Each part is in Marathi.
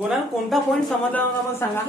कोणाला कोणता पॉईंट समजला होता मग सांगा.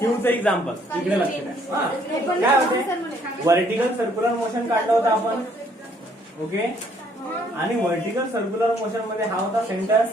क्यूचं एक्झाम्पल इकडे लक्ष द्या. काय होते, व्हर्टिकल सर्क्युलर मोशन काढलं होतं आपण. ओके, आणि व्हर्टिकल सर्क्युलर मोशन मध्ये हा होता सेंटर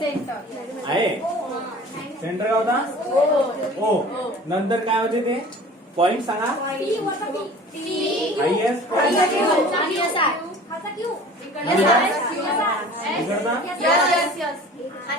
आहे. सेंटर काय होता ओ. नंतर काय होते ते पॉइंट सांगा. हायएस्ट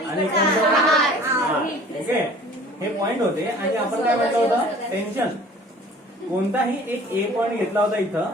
आणि ओके, हे पॉइंट होते. आणि आपण काय म्हटलं होतं, टेन्शन. कोणताही एक ए पॉइंट घेतला होता इथं.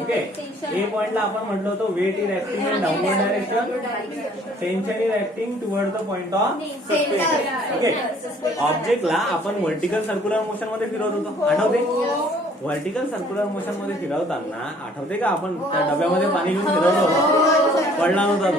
ओके, ए पॉइंटला आपण म्हटलं होतं weight is acting in downward direction, tension is acting toward the point of suspension. Okay, ऑब्जेक्टला आपण व्हर्टिकल सर्क्युलर मोशन मध्ये फिरवत होतो, आठवते. व्हर्टिकल सर्क्युलर मोशन मध्ये फिरवताना आठवते का आपण त्या डब्यामध्ये पाणी घेऊन फिरवलं होतं, पडला नव्हता तो.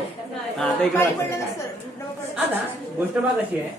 आता इकडे आता गोष्ट बघा कशी आहे.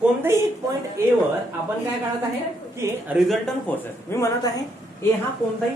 कोणत्याही एक पॉइंट ए वर आपण काय काढत आहे की रिझल्टंट फोर्सेस. मी म्हणत आहे ए हा कोणताही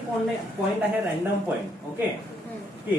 पॉइंट आहे, रॅन्डम पॉइंट. ओके, की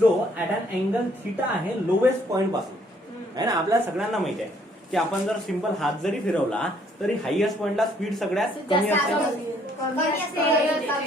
जो ऍट अन अँगल थिटा आहे लोवेस्ट पॉइंट पासून आहे ना. आपल्याला सगळ्यांना माहिती आहे की आपण जर सिंपल हात जरी फिरवला तरी हायएस्ट पॉइंटला स्पीड सगळ्यात कमी असते,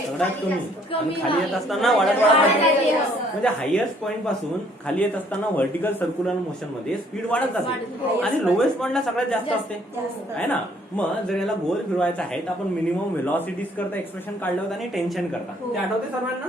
सगळ्यात कमी. आणि खाली येत असताना वाढत म्हणजे हायएस्ट पॉइंट पासून खाली येत असताना व्हर्टिकल सर्क्युलर मोशन मध्ये स्पीड वाढत जाते आणि लोवेस्ट पॉइंटला सगळ्यात जास्त असते आहे ना. मग जर याला गोल फिरवायचा आहे तर आपण मिनिमम व्हेलॉसिटीज करता एक्सप्रेशन काढलं होतं आणि टेन्शन करता, ते आठवते सर्वांना.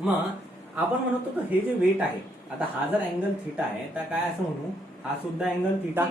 मग आपण म्हणत होतो हे जे वेट आहे, आता हा जर अँगल थिटा आहे तर काय असं म्हणू, हा सुद्धा अँगल थिटा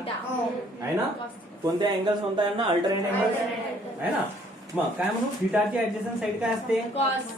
आहे ना. कोणत्या अँगल्स म्हणता यांना, अल्टरनेट अँगल आहे ना. मग काय म्हणू, थिटाची ऍडजस्टंट साइड काय असते, कॉस.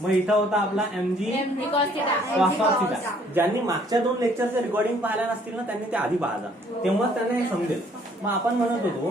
मग इथं होता आपला एमजी कॉस ऑफ थिटा. ज्यांनी मागच्या 2 लेक्चरचे रेकॉर्डिंग पाहिल्या नसतील ना त्यांनी ते आधी पाहायचा, तेव्हाच त्यांना हे समजेल. मग आपण म्हणत होतो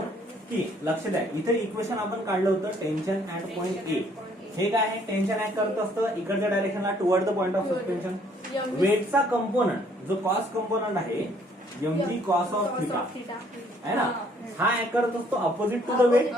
की लक्ष द्या, इथे इक्वेशन आपण काढलं होतं टेन्शन ऍट पॉइंट ए. हे काय आहे, टेन्शन ऍक्ट करत असतं इकडच्या डायरेक्शनला toward the point of suspension. वेटचा कंपोनंट जो कॉस कंपोनंट आहे एमजी कॉस ऑफ थिटा आहे ना, हा ऍक्ट करत असतो अपोजिट टू द वेट.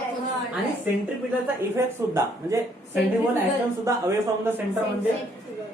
आणि सेंट्रिपिटलचा इफेक्ट सुद्धा म्हणजे सेंट्रिफ्युगल ऍक्शन सुद्धा अवे फ्रॉम द सेंटर म्हणजे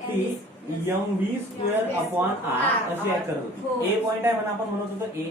ती mv² अपॉन आर अशी ऍक्ट करत होती. ए पॉइंट आहे म्हणून आपण म्हणत होतो ए.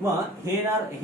मग हे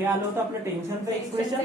आलं होतं आपलं टेन्शनचं एक्सप्रेशन.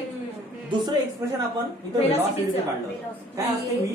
दुसरं एक्सप्रेशन आपण इथं व्हेलॉसिटीचं काढलं होतं. काय असते, v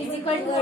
is equal to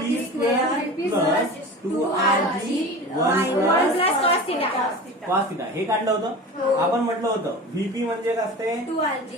VP² plus 2RG 1 plus cos theta. हे काढलं होतं. आपण म्हटलं होतं व्हीपी म्हणजे काय असते, √RG.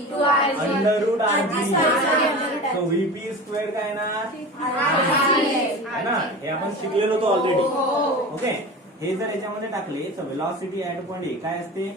सो VP² काय येणार आहे ना, हे आपण शिकलेलो होतो ऑलरेडी. ओके, हे जर याच्यामध्ये टाकले तर व्हेलॉसिटी ऍट पॉइंट ए काय असते,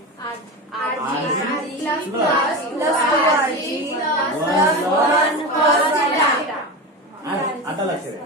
आता लक्ष द्या.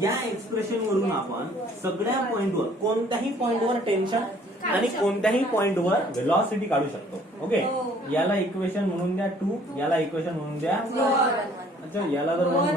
या एक्सप्रेशन वरून आपण सगळ्या पॉइंटवर, कोणत्याही पॉइंटवर टेन्शन आणि कोणत्याही पॉइंटवर व्हेलॉसिटी काढू शकतो. ओके, याला इक्वेशन म्हणून द्या 2, याला इक्वेशन म्हणून द्या. अच्छा, याला जर 1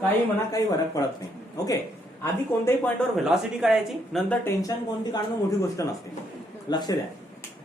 काही म्हणा, काही फरक पडत नाही. ओके, आधी कोणत्याही पॉइंटवर व्हेलॉसिटी काढायची, नंतर टेन्शन कोणती काढणं मोठी गोष्ट नसते. लक्ष द्या,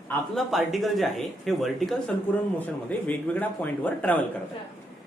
आपलं पार्टिकल जे आहे हे व्हर्टिकल सर्क्युलर मोशन मध्ये वेगवेगळ्या पॉइंटवर ट्रॅव्हल करत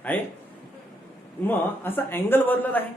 आहे. मग असं अँगल बदलत आहे.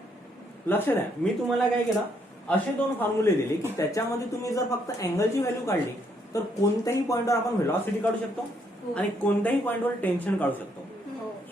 लक्ष द्या, मी तुम्हाला काय केलं, असे 2 फॉर्म्युले दिले की त्याच्यामध्ये तुम्ही जर फक्त अँगलची व्हॅल्यू काढली तर कोणत्याही पॉइंटवर आपण व्हेलॉसिटी काढू शकतो आणि कोणत्याही पॉइंटवर टेन्शन काढू शकतो.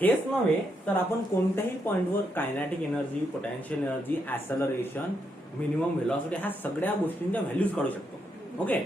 हेच नव्हे तर आपण कोणत्याही पॉइंटवर kinetic energy, potential energy, acceleration, minimum velocity ह्या सगळ्या गोष्टींच्या व्हॅल्यूज काढू शकतो. ओके,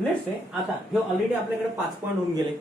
लेट्स से आता हे ऑलरेडी आपल्याकडे 5 पॉइंट होऊन गेले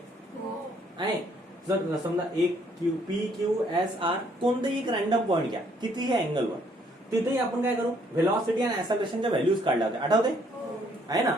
आहे. जर समजा एक PQSR कोणतेही एक रॅन्डम पॉइंट घ्या, कितीही अँगलवर, तिथेही आपण काय करू, व्हेलॉसिटी आणि ऍक्सेलरेशनच्या व्हॅल्यूज काढल्या होत्या, आठवते आहे ना.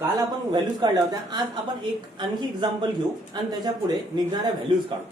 काल आपण व्हॅल्यूज काढल्या होत्या. आज आपण एक आणखी एक्झाम्पल घेऊ आणि त्याच्या पुढे निघणाऱ्या व्हॅल्यूज काढू.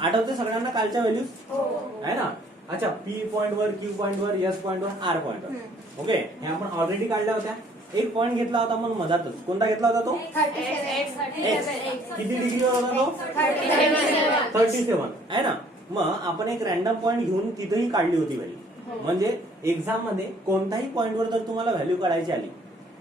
आठवते सगळ्यांना कालच्या व्हॅल्यूज आहे ना. अच्छा, P पॉइंटवर, Q पॉइंटवर, S पॉइंटवर, R पॉइंटवर. ओके, हे आपण ऑलरेडी काढल्या होत्या. एक पॉइंट घेतला होता आपण मधातच, कोणता घेतला होता तो, X. किती डिग्रीवर होता तो, 37 आहे ना. मग आपण एक रॅन्डम पॉइंट घेऊन तिथेही काढली होती व्हॅल्यू. म्हणजे एक्झाम मध्ये कोणत्याही पॉइंटवर जर तुम्हाला व्हॅल्यू काढायची आली,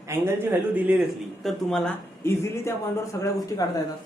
अँगलची व्हॅल्यू दिलेली असली तर तुम्हाला इझिली त्या पॉइंटवर सगळ्या गोष्टी काढता येतात,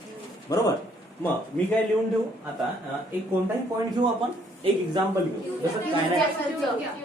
बरोबर. मग मी काय लिहून ठेवू, आता एक कोणताही पॉइंट घेऊ आपण, एक एक्झाम्पल घेऊ, जसं कायनेटिक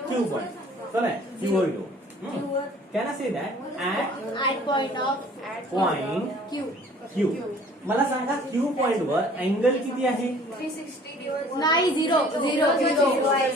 Q पॉइंट. चला क्यू वर येतो. Can I say that at point Q. मला सांगा क्यू पॉइंट वर अँगल किती आहे? नाही, 0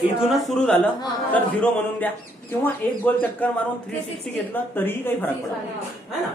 इथूनच सुरू झालं तर 0 म्हणून द्या, किंवा एक गोल चक्कर मारून 360 घेतलं तरीही काही फरक पडत नाही, है ना.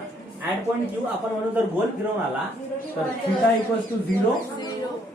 ऍट पॉइंट क्यू आपण म्हणू जर गोल फिरवून आला तर थिटा इक्वल्स टू 0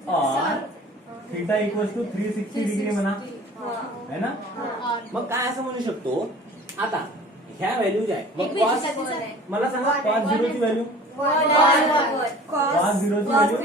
और थिटा इक्वल्स टू 360 डिग्री म्हणा, है ना. मग काय असं म्हणू शकतो, आता ह्या व्हॅल्यू ज्या आहे मग कॉस, मला सांगा कॉस 0 ची व्हॅल्यू, कॉस 0 ची व्हॅल्यू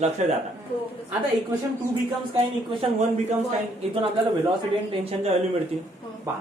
लक्ष द्या. आता इक्वेशन 2 बिकम्स काय, इक्वेशन 1 बिकम्स काय. इथून आपल्याला व्हेलॉसिटी आणि टेन्शनच्या व्हॅल्यू मिळतील. पहा,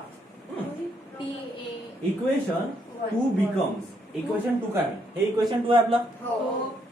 इक्वेशन 2 बिकम्स इक्वेशन 2 काय, हे इक्वेशन 2 आहे आपलं.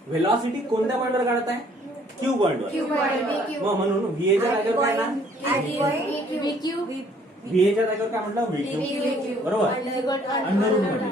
व्हेलॉसिटी कोणत्या पॉइंटवर काढत आहे? क्यू पॉइंटवर. मग म्हणून व्हीए च्या जागेवर काय ना, व्हीए च्या जागेवर काय म्हटलं, व्हीक्यू, बरोबर. अंडर रूट मध्ये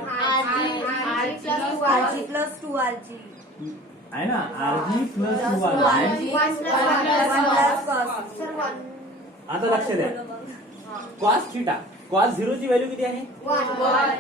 आहे ना, आरजी प्लस 2आरजी. आता लक्ष द्या, कॉस थिटा, कॉस 0 ची व्हॅल्यू किती आहे?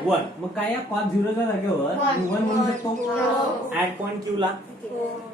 1. मग काय या कॉस 0 च्या जागेवर 1 म्हणू शकतो ऍट पॉइंट क्यू ला,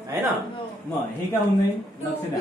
आहे ना. मग हे काय होऊन जाईल, लक्ष द्या.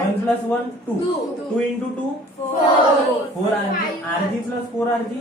1 plus 1 2, 2 into 2 4 RG, RG plus 4 RG,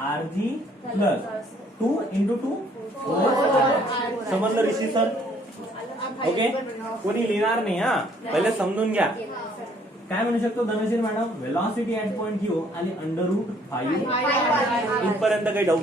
RG plus 2 into 2 4. समजलं ऋषी सर? ओके, कोणी लिहिणार नाही हा, पहिले समजून घ्या. काय म्हणू शकतो Dhanshil madam, velocity at point Q आणि अंडर रूट 5 इथपर्यंत काही डाऊट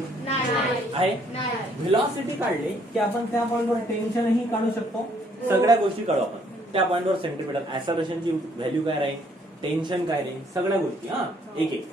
आहे? व्हेलॉसिटी काढले की आपण त्या पॉइंटवर टेन्शनही काढू शकतो, सगळ्या गोष्टी काढू आपण. त्या पॉइंटवर सेंट्रिपिटल ऍक्सलरेशनची व्हॅल्यू काय राहील, टेन्शन काय राहील, सगळ्या गोष्टी हा एक एक.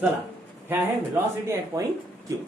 चला, हे आहे व्हेलॉसिटी ऍट पॉइंट क्यू.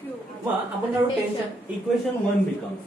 मग आपण काढू टेन्शन. इक्वेशन 1 बिकम्स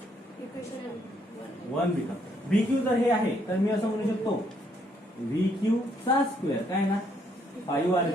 बीक्यू जर हे आहे तर मी असं म्हणू शकतो व्हीक्यू चा स्क्वेअर काय ना 5आरजी.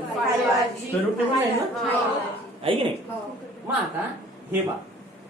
स्क्वेअर टेबल आहे ना, आहे की नाही. मग आता हे पहा,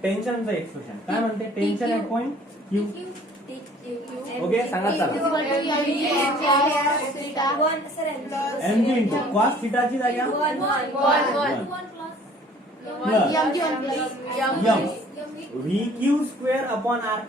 टेन्शनचं एक्सप्रेशन काय म्हणते, tension at point Q. Okay, सांगा चला. एमजी इंटू कॉस थिटाची जागा एम व्हीक्यू स्क्वेअर अपॉन आर,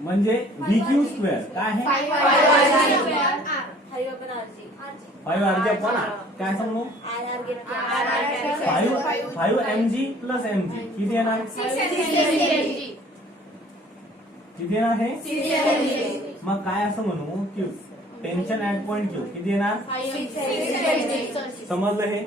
म्हणजे व्हीक्यू स्क्वेअर काय आहे 5आरजी अपॉन आर. काय सांगू, 5 एमजी प्लस एमजी किती येणार, किती येणार हे. मग काय असं म्हणू की टेन्शन ऍट पॉइंट क्यू किती येणार, समजलं हे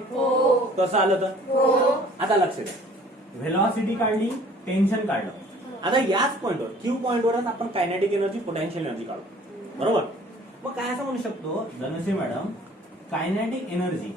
कसं आलं तर. आता लक्ष द्या, व्हेलॉसिटी काढली, टेन्शन काढलं. आता याच पॉइंटवर क्यू पॉइंटवरच आपण कायनेटिक एनर्जी, पोटेन्शियल एनर्जी काढू, बरोबर. मग काय असं म्हणू शकतो Dhanashree madam, kinetic energy,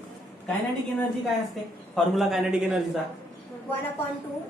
kinetic energy काय असते, फॉर्म्युला कायनेटिक एनर्जीचा 1/2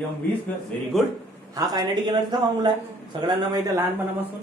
mv स्क्वेअर. Very good. हा कायनेटिक एनर्जीचा फॉर्म्युला आहे, सगळ्यांना माहिती आहे लहानपणापासून.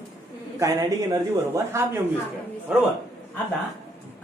कायनेटिक एनर्जी बरोबर हाफ mv स्क्वेअर, बरोबर. आता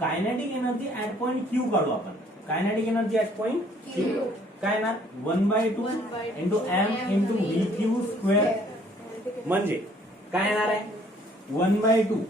kinetic energy at point Q काढू आपण. Kinetic energy at point Q काय ना 1/2 into M into VQ square, म्हणजे काय येणार आहे 1/2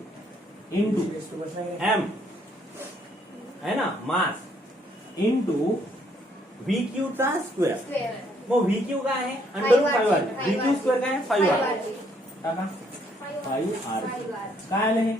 इंटू एम है ना मास इंटू व्हीक्यू चा स्क्वेअर. मग व्हीक्यू काय आहे अंडर रूट 5 आर, व्हीक्यू स्क्वेअर काय आहे 5 आर टाका 5 आर. काय आलं हे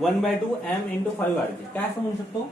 1/2 एम इंटू 5 आर. काय असं म्हणू शकतो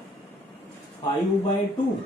5/2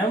एम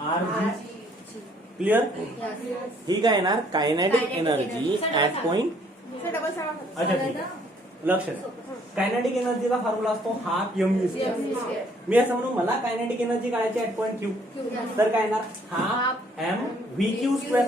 आर जी. क्लिअर. ही काय येणार कायनेटिक एनर्जी ऍट पॉइंट. अच्छा ठीक आहे, लक्ष द्या. कायनेटिक एनर्जीचा फॉर्म्युला असतो हाफ mv स्क्वेअर. मी असं म्हणू मला कायनेटिक एनर्जी काढायची ऍट पॉइंट क्यू, तर काय येणार half M V Q square.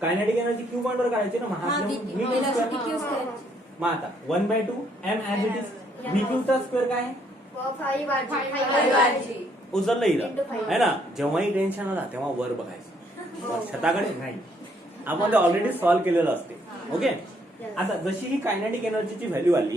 Kinetic energy Q point वर काढायची ना, half M V Q square. मग आता 1/2 M as it is, V Q चा स्क्वेअर काय आहे 5आरजी. उचललं इथं आहे ना. जेव्हाही टेन्शन आला तेव्हा वर बघायचं, छताकडे नाही. आपण ते ऑलरेडी सॉल्व्ह केलेलं असते. ओके. आता जशी ही कायनेटिक एनर्जीची व्हॅल्यू आली,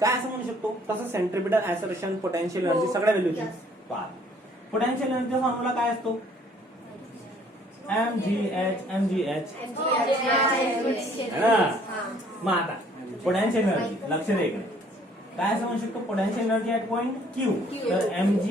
काय असं म्हणू शकतो तसं सेंट्रिपिटल ऍक्सलरेशन, पोटेन्शियल एनर्जी सगळ्या व्हॅल्यूची पहा. पोटेन्शियल एनर्जीचा फॉर्म्युला काय असतो mgh mgh है ना. मग आता पोटेन्शियल एनर्जी. लक्ष द्या इकडे. काय असं म्हणू शकतो potential energy at point Q. तर mgh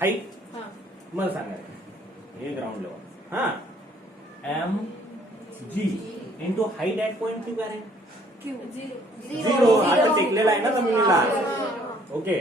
हाईट. मला सांगा हे ग्राउंड लेवल. हा mg into height at point Q काय आहे? 0. आता टेकलेला आहे ना जमिनीला. ओके,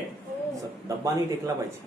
डब्बा नाही टेकला पाहिजे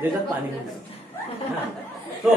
ज्याच्यात पाणी नाही. सो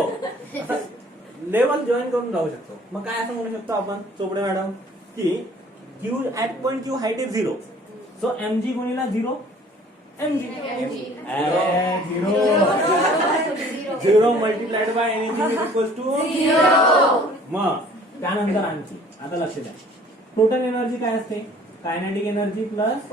लेवल जॉईन करून जाऊ शकतो. मग काय असं म्हणू शकतो आपण चोपडे मॅडम की Q at point Q height is 0. So mg गुणिला 0 mg. 0 multiplied by anything is equal to 0. मग त्यानंतर आणखी आता लक्ष द्या. टोटल एनर्जी काय असते? कायनेटिक एनर्जी प्लस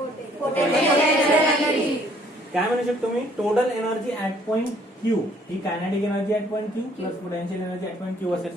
काय म्हणू शकतो मी? Total energy at point Q ही kinetic energy at point Q plus potential energy at point Q असेल.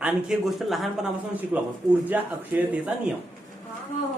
आणखी एक गोष्ट लहानपणापासून शिकलो आपण, ऊर्जा अक्षयतेचा नियम.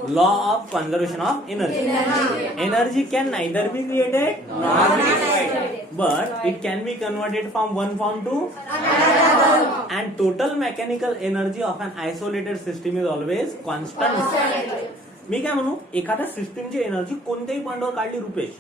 Law of conservation of energy. Energy can neither be created nor be destroyed, but it can be converted from one form to and total mechanical energy of an isolated system is always constant. मी काय म्हणू, एखाद्या सिस्टीमची एनर्जी कोणत्याही पॉइंटवर काढली रुपेश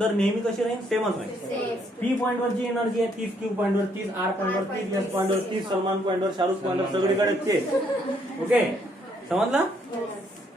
तर नेहमी कशी राहील? सेमच राहील. पी पॉइंट वरची एनर्जी आहे 30, क्यू पॉइंट वर 30, आर पॉइंट वर 30, एस पॉइंट वर 30, सलमान पॉइंट वर, शाहरुख पॉइंट वर, सगळीकडे तेच. ओके, समजलं?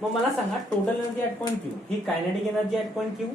मग मला सांगा total energy at point Q ही kinetic energy at point Q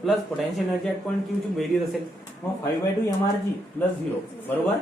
plus potential energy at point Q ची बेरीज असेल. मग 5/2 mrg प्लस 0 बरोबर.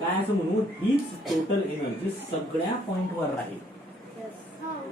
काय असं म्हणू, हीच टोटल एनर्जी सगळ्या पॉइंटवर राहील.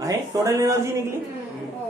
आहे टोटल एनर्जी निघली.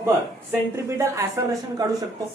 बर, सेंट्रिपिटल ऍसलरेशन काढू शकतो.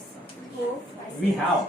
वी हॅव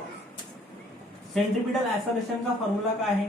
सेंट्रिपिटल ऍसलरेशन का फॉर्म्युला काय आहे?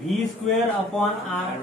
v² upon R.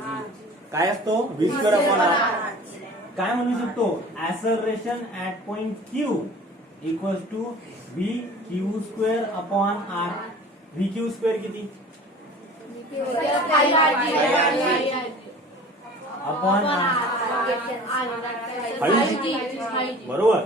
काय असतो? v² upon R. काय म्हणू शकतो? Acceleration at point Q equals to vq² upon R. vq² किती? अपॉन बरोबर.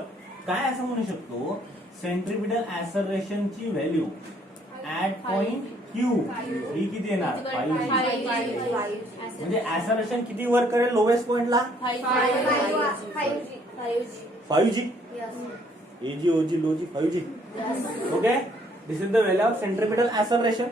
काय असं म्हणू शकतो? सेंट्रिपिटल ऍसलरेशन ची व्हॅल्यू ऍट पॉइंट क्यू ही किती येणार? 5g. म्हणजे ऍसलरेशन किती वर्क करेल लोवेस्ट पॉइंटला? 5g. एजी ओजी लोजी 5g. Okay, this is the value of centripetal acceleration.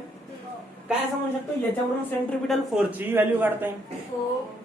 काय असं म्हणू शकतो? याच्यावरून सेंट्रिपिटल फोर्सची व्हॅल्यू काढता येईल.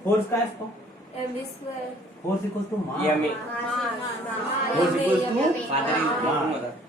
फोर्स काय असतो? Force equals to mass. Force equals to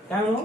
काय म्हणू?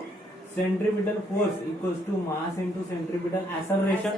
Centripetal force equals to mass into centripetal acceleration.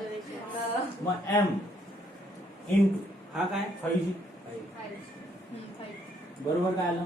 मग एम इंटू हा काय? 5g. बरोबर. काय आलं?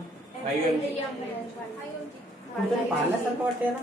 कुठे पाहिल्यासारखं वाटतंय ना?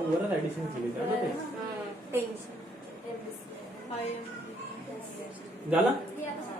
वरच ऍडिशन केली झालं.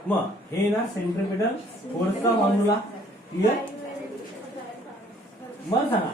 मग हे ना सेंट्रिपिटल फोर्सचा फॉर्म्युला. क्लिअर? मग सांगा,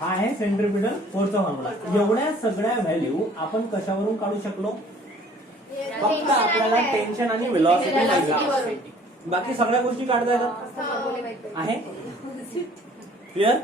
हा आहे सेंट्रिपिटल फोर्सचा फॉर्म्युला. एवढ्या सगळ्या व्हॅल्यू आपण कशावरून काढू शकलो? फक्त आपल्याला टेन्शन आणि व्हेलॉसिटी माहिती. बाकी सगळ्या गोष्टी काढता येतात. आहे क्लिअर?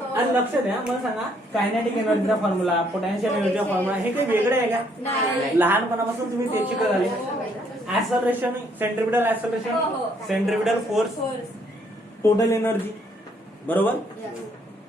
आणि लक्ष द्या, मला सांगा कायनेटिक एनर्जीचा फॉर्म्युला, पोटेन्शियल एनर्जीचा फॉर्म्युला हे काही वेगळे आहे का? लहानपणापासून तुम्ही तेच शिकत आले. Acceleration, centripetal acceleration, centripetal force, total energy. बरोबर.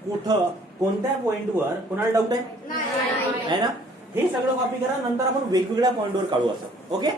कुठं कोणत्या पॉइंटवर कोणाला डाऊट आहे ना? हे सगळं कॉपी करा, नंतर आपण वेगवेगळ्या पॉइंटवर काढू असं. Okay,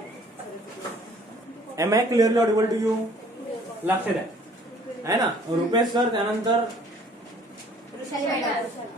am I clearly audible to you? लक्ष द्या, आहे ना? रुपेश सर, त्यानंतर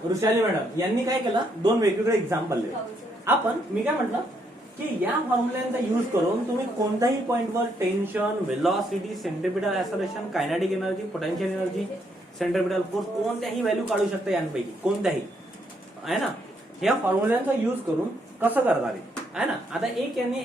वृषाली मॅडम यांनी काय केलं? दोन वेगवेगळे एक्झाम्पल दिले. आपण मी काय म्हटलं की या फॉर्म्युलांचा यूज करून तुम्ही कोणत्याही पॉइंटवर tension, velocity, centripetal acceleration, kinetic energy, potential energy, centripetal force कोणत्याही व्हॅल्यू काढू शकता यांपैकी कोणत्याही. आहे ना? ह्या फॉर्म्युलांचा यूज करून कसं करता येईल, आहे ना? आता एक यांनी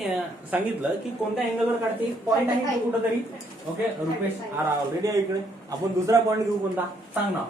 सांगितलं की कोणत्या अँगलवर काढते. एक पॉइंट आहे तो कुठंतरी. ओके, रुपेश ऑलरेडी आहे इकडे. आपण दुसरा पॉइंट घेऊ. कोणता? सांग ना.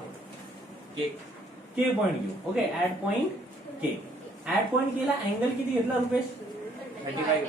के पॉइंट घेऊ. Okay, at point K. At point केला अँगल किती घेतला रुपेश? 35.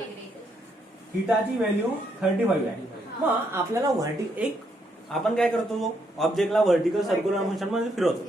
थीटाची व्हॅल्यू 35 आहे. मग आपल्याला एक आपण काय करतो, ऑब्जेक्टला व्हर्टिकल सर्क्युलर मोशन मध्ये फिरवतो.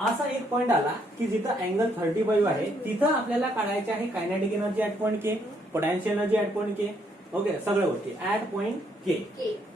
असा एक पॉइंट आला की जिथं अँगल 35 आहे तिथं आपल्याला काढायचे आहे kinetic energy at point K, potential energy at point K. Okay, सगळ्या गोष्टी ऍट पॉइंट के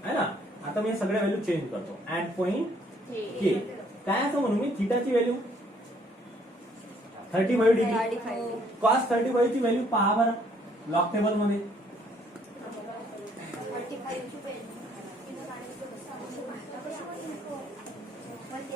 आहे ना. आता मी सगळ्या व्हॅल्यू चेंज करतो. ऍट पॉइंट के काय असं म्हणू मी, थिटाची व्हॅल्यू 35 डिग्री, कॉस 35 ची व्हॅल्यू पहा बरं लॉग टेबल मध्ये.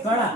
कळा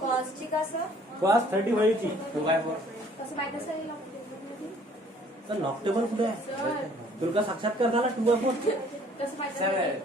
कॉस्टची कसं कॉस 35 ची कसं माहिती असेल तर लॉग टेबल कुठे आहे? तुला साक्षात्कार झाला 2/4 कसं माहिती असेल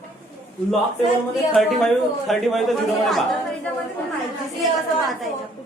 लॉग टेबल मध्ये 35 तर 0 मध्ये पहा.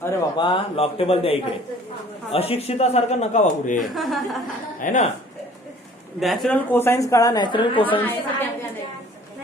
अरे बाबा लॉग टेबल द्या इकडे. अशिक्षितासारखं नका वागू रे आहे ना. नॅचरल कोसाइन्स काढा, नॅचरल कोसाइन्स.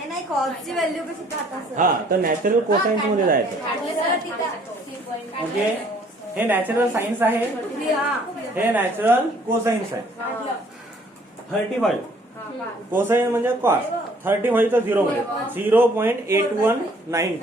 नाही कॉस्टची व्हॅल्यू कशी पाहता हा तर नॅचरल कोसाइन्स मध्ये जायचं. ओके, हे नॅचरल सायन्स आहे, हे नॅचरल कोसाइन्स आहे. 35 कोसाइन म्हणजे कॉस 35 चा 0 मध्ये 0.8192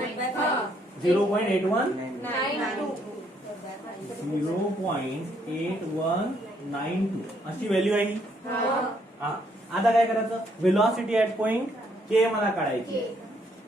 0.8192 अशी व्हॅल्यू आहे. हा आता काय करायचं, व्हेलॉसिटी ऍट पॉइंट के मला काढायची.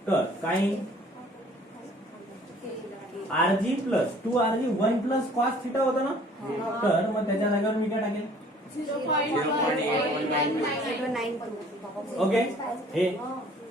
तर काय RG plus 2RG 1 plus cos theta होता ना. तर मग त्याच्या जागेवर मी काय टाकेल 0.9 ओके. हे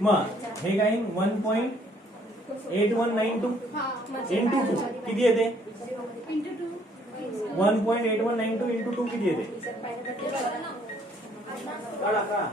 मग हे काय 1.8192 इंटू 2 किती येते 1.8192 इंटू 2 किती येते कळा का.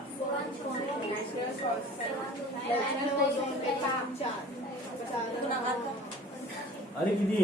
अरे किती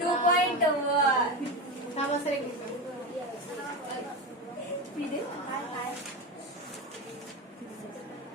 2.1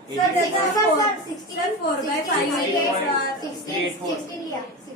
सर त्याचा 4/5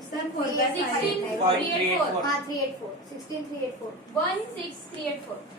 सर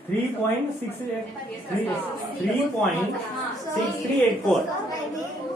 3.6384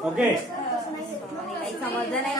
ओके. समजलं नाही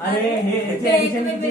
अरे हे एडिशन किती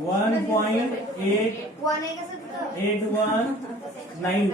1.8192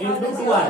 इंटू 2R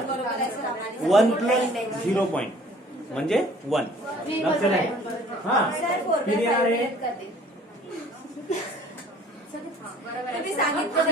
1 प्लस 0 पॉइंट म्हणजे 1. लक्षात आहे. हा किती येणार आहे तुम्ही सांगितलं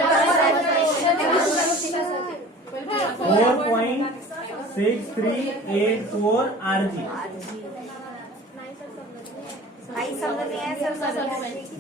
4.6384 RG. काही समजत नाही सर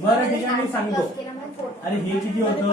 बरं ठीक आहे मी सांगतो. अरे हे किती होतं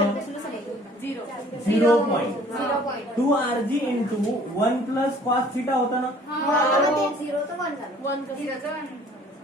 0.2RG into 1 plus cos theta होता ना.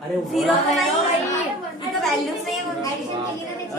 अरे व्हॅल्यूच नाही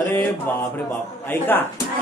अरे बाप रे बाप. ऐका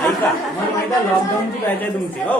ऐका मला माहिती आहे लॉकडाऊनची बॅच आहे तुमची. हो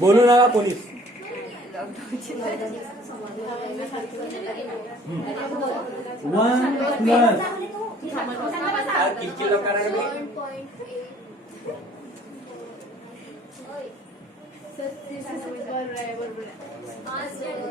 बोलू नका कोणीच. 1 प्लस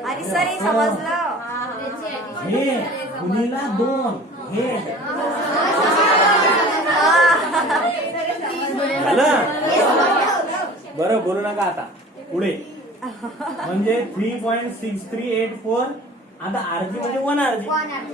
अरे सर हे समजलं हे गुणिला 2 हे झालं. बरं बोलू नका आता पुढे. म्हणजे 3.6384 आता RG म्हणजे 1RG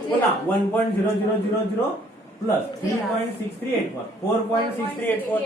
पुन्हा 1.0000 प्लस 3.6384 4.6384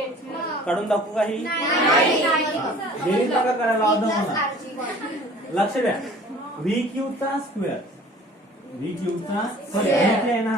काढून दाखवू काही बेरीज नका करायला लावतो मला. लक्ष द्या VQ चा स्क्वेअर VQ चा सॉरी VK आहे ना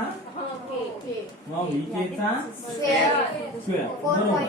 मग VK चा स्क्वेअर बरोबर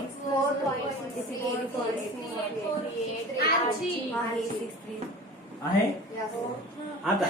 आहे. आता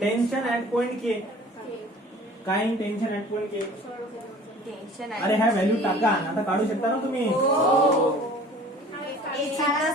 टेन्शन ऍट पॉइंट के काय टेन्शन ऍट पॉइंट के. अरे ह्या व्हॅल्यू टाका आता काढू शकता ना तुम्ही.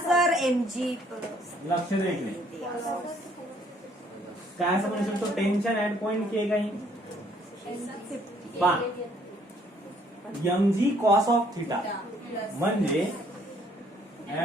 सर mg लक्ष द्या इकडे काय असं म्हणू शकतो टेन्शन ऍट पॉइंट के काही पा mg कॉस ऑफ थिटा म्हणजे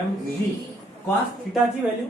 mg कॉस थिटाची व्हॅल्यू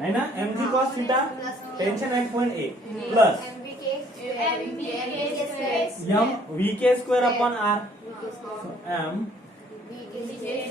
है ना, mg cos theta tension eight point A plus m vk square upon r m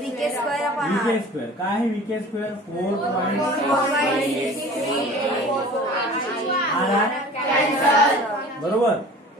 VK square upon vk R. Square काय आहे vk स्क्वेअर 4.6 बरोबर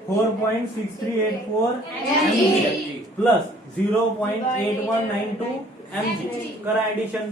4.6384 mg प्लस 0.8192 mg करा ऍडिशन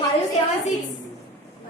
$5.4576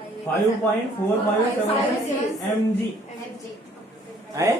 5.4576 mg आहे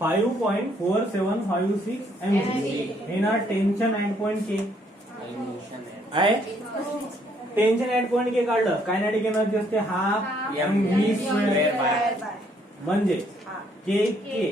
5.4756 mg हे ना टेन्शन एट पॉइंट के आहे टेन्शन एट पॉइंट के काढलं कायनेटिक एनर्जी असते हाफ mv स्क्वेअर म्हणजे K K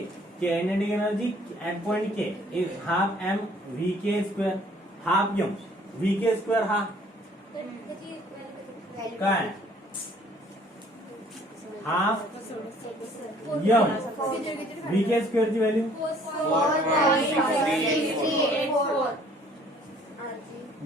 kinetic energy at point K is half m vk square half m vk square हा काय हाफ m vk स्क्वेअर ची व्हॅल्यू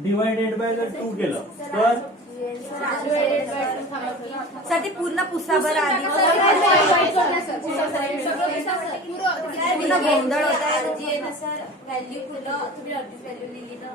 डिवायडेड बाय 2 केलं तर सर ते पूर्ण पुसाबर आधी पूर्ण गोंधळ होता सर व्हॅल्यू पूर्ण तुम्ही अर्धीच व्हॅल्यू लिहिली ना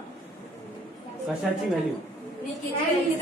कशाची व्हॅल्यू तुम्ही अर्धी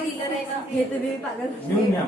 लिहिलं नाही ना हे तुम्ही पागल लिहून घ्या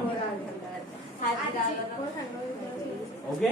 okay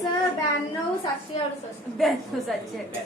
sir 92,768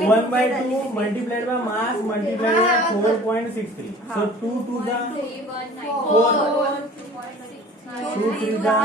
1/2 multiplied by mass multiplied by 4.63 so 2 to the 4 2 3 the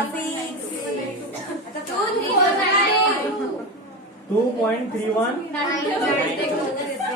2.31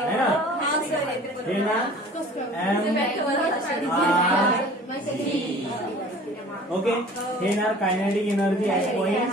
है ना हे ना m r ओके हे ना कायनेटिक एनर्जी ऍट पॉइंट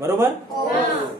बरोबर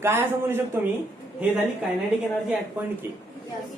काय असं म्हणू शकतो मी हे झाली kinetic energy at point K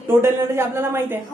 total energy आपल्याला माहित आहे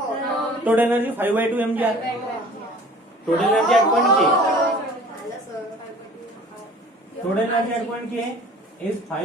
total energy 5/2 mgr total energy at point K total energy at point K is 5/2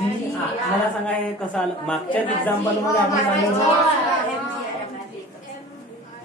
mgr मला सांगा हे कसं आलं मागच्याच एक्झाम्पल मध्ये आपण सांगितलं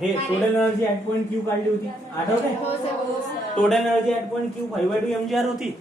हे total energy at point Q काढली होती आठवते total energy at point Q 5/2 mgr होती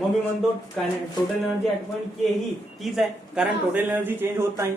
मग मी म्हणतो टोटल एनर्जी ऍट पॉइंट के ही तीच आहे कारण टोटल एनर्जी चेंज होत नाही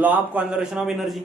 law of conservation of energy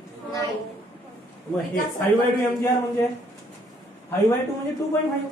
मग हे 5/2 mgr म्हणजे 5/2 म्हणजे 2.5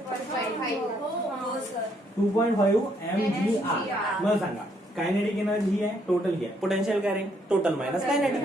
2.5 mgr मला सांगा कायनेटिक एनर्जी ही आहे टोटल ही आहे पोटेन्शियल काय राहील टोटल मायनस कायनेटिक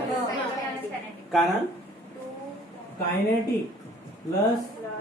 कारण कायनेटिक प्लस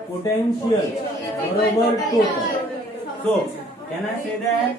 पोटेन्शियल बरोबर total so can I say that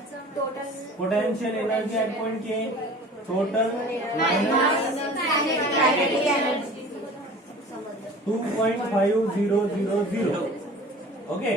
potential energy at point K total minus 2.5000 okay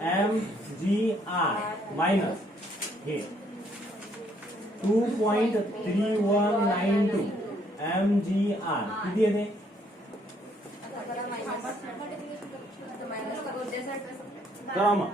mgr minus हे 2.3192 mgr किती येते करा मग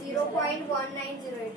0.1908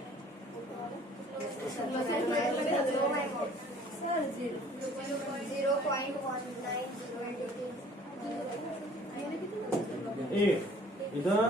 ए इधर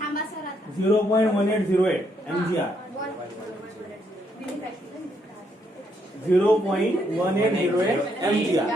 थांबा सर आता 0.1808 mgr 0.1808 mgr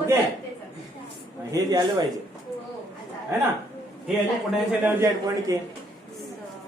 ओके हे द्यायला पाहिजे है ना हे आहे पोटेन्शियल एनर्जी ऍट पॉइंट के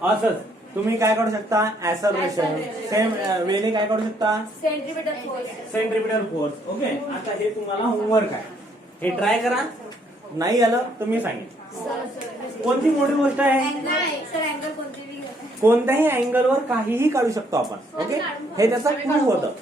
असंच तुम्ही काय काढू शकता ऍसर्वेशन, सेम वेने काय काढू शकता centripetal force. Centripetal force. Okay, आता हे तुम्हाला होमवर्क आहे, हे ट्राय करा. नाही आलं तर मी सांगेन. कोणती मोठी गोष्ट आहे, नाही सर, अँगल कोणती बी घ्या. कोणत्याही अँगलवर काहीही काढू शकतो आपण. ओके, हे त्याचं प्रूव्ह होतं.